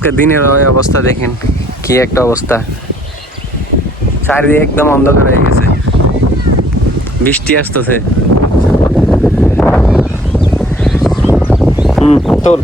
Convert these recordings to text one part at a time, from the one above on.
আজকে দিনের ওই অবস্থা দেখেন, কি একটা অবস্থা, চারিদিকে একদম অন্ধকার হয়ে গেছে, বৃষ্টি আসতেছে। তোর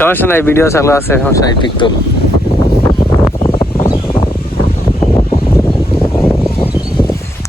সমস্যা নাই, ভিডিও চালু আছে, সমস্যা নাই, ঠিক তোর।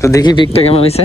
তো দেখি পিকটা কেমন হয়েছে।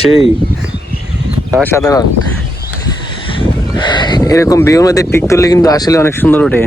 সেই সাধারণ এরকম ভিউর মধ্যে পিক তুললে কিন্তু আসলে অনেক সুন্দর ওঠে।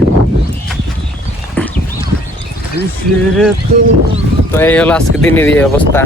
তো এই হলো আজকে দিনের এই অবস্থা,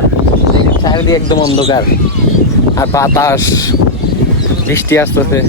চারিদিকে একদম অন্ধকার আর বাতাস, বৃষ্টি আসতেছে।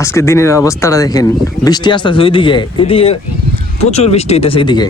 আজকে দিনের অবস্থাটা দেখেন, বৃষ্টি আসতেছে ওইদিকে, এদিকে প্রচুর বৃষ্টি হইতেছে, এদিকে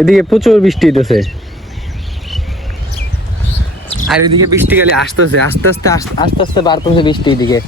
এদিকে প্রচুর বৃষ্টি হইতেছে, আর এদিকে বৃষ্টি গেলে আসতেছে, আস্তে আস্তে আস্তে আস্তে বাড়তেছে বৃষ্টি এদিকে,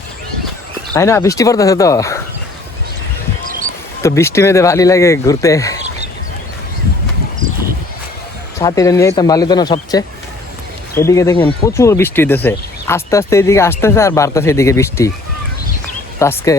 তাই না? বৃষ্টি পড়তেছে তো বৃষ্টি মেয়েদের ভালোই লাগে ঘুরতে। ছাতিটা নিয়ে যেতাম ভালো তো না সবচেয়ে। এদিকে দেখেন প্রচুর বৃষ্টি হইতেছে, আস্তে আস্তে এদিকে আসতেছে আর বাড়তেছে এদিকে বৃষ্টি। তো আজকে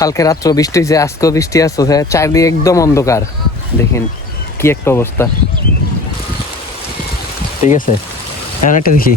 কালকে রাত্র বৃষ্টি হয়েছে, আজকেও বৃষ্টি আসতেছে, চারিদিকে একদম অন্ধকার, দেখেন কি একটা অবস্থা। ঠিক আছে, হ্যাঁ একটা দেখি,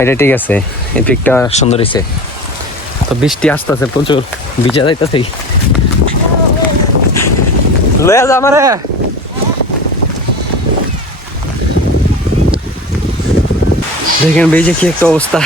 এটা ঠিক আছে, এই পিকটা সুন্দর হয়েছে। তো বৃষ্টি আসতেছে প্রচুর, ভিজা যাইতেছে, লয়ে যা আমারে। দেখেন বেজে কি একটা অবস্থা,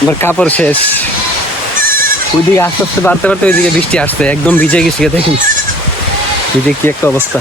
আমার কাপড় শেষ, ওইদিকে আস্তে আস্তে বাড়তে বাড়তে ওইদিকে বৃষ্টি আসছে, একদম ভিজে গেছি। দেখেন ভিজে কি একটা অবস্থা।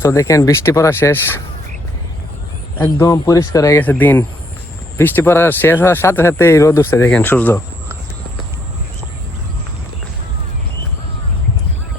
তো দেখেন বৃষ্টি পড়া শেষ, একদম পরিষ্কার হয়ে গেছে দিন। বৃষ্টি পড়া শেষ হওয়ার সাথে সাথে রোদ উঠছে, দেখেন সূর্য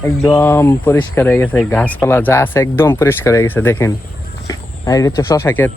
একদম পরিষ্কার হয়ে গেছে, গাছপালা যা আছে একদম পরিষ্কার হয়ে গেছে। দেখেন আর এটা হচ্ছে শশা ক্ষেত,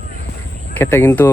ক্ষেতটা কিন্তু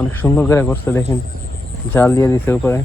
অনেক সুন্দর করে করছে, দেখেন জাল দিয়ে দিছে উপরে।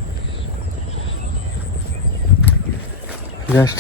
জাস্ট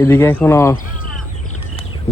এদিকে এখনো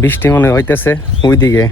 বৃষ্টি মনে হইতেছে, ওইদিকে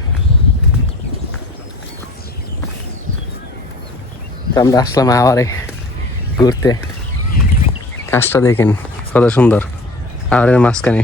তো আমরা আসলাম আওয়ারে ঘুরতে। গাছটা দেখেন কত সুন্দর, আওয়ারের মাঝখানে।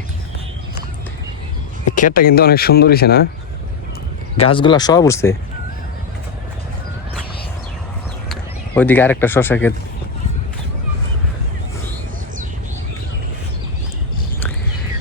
ক্ষেতটা কিন্তু অনেক সুন্দর হয়েছে না, গাছগুলা সব উঠছে। ওইদিকে আরেকটা শশা ক্ষেত।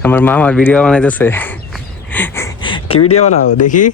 আমার মামা ভিডিও বানাইতেছে। কি ভিডিও বানাও দেখি?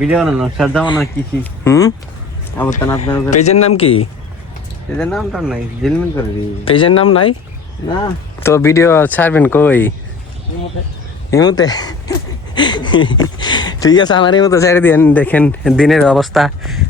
ভিডিও বানানো সাদা বানানো কি আমার তো আপনার পেজের নাম কি? পেজের নামটা নাই, জিলমিল করে দিই। পেজের নাম নাই না তো ভিডিও ছাড়বেন কই? ইমুতে ঠিক আছে, আমার এই মতো ছেড়ে দিন। দেখেন দিনের অবস্থা,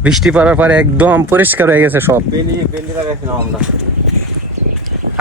বৃষ্টি পড়ার পরে একদম পরিষ্কার হয়ে গেছে সব,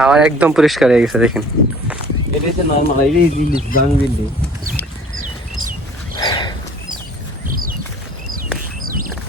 আমার একদম পরিষ্কার হয়ে গেছে। দেখেন এটাই তো নরমাল, এটাই দিল্লি গান দিল্লি।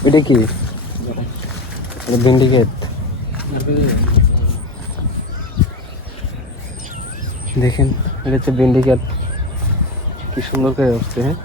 এটা কি? ভিন্ডি ক্ষেত। দেখেন এটা হচ্ছে ভিন্ডি ক্ষেত, কি সুন্দর করে উঠছে। হ্যাঁ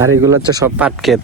আর এগুলো হচ্ছে সব পাট ক্ষেত,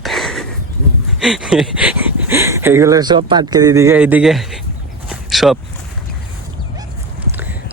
এগুলো সব পাট ক্ষেত। এদিকে এইদিকে সব,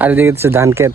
আর এদিকে হচ্ছে ধান ক্ষেত।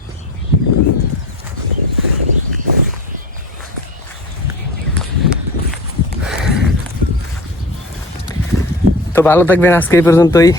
তো ভালো থাকবেন, আজকে এই পর্যন্তই।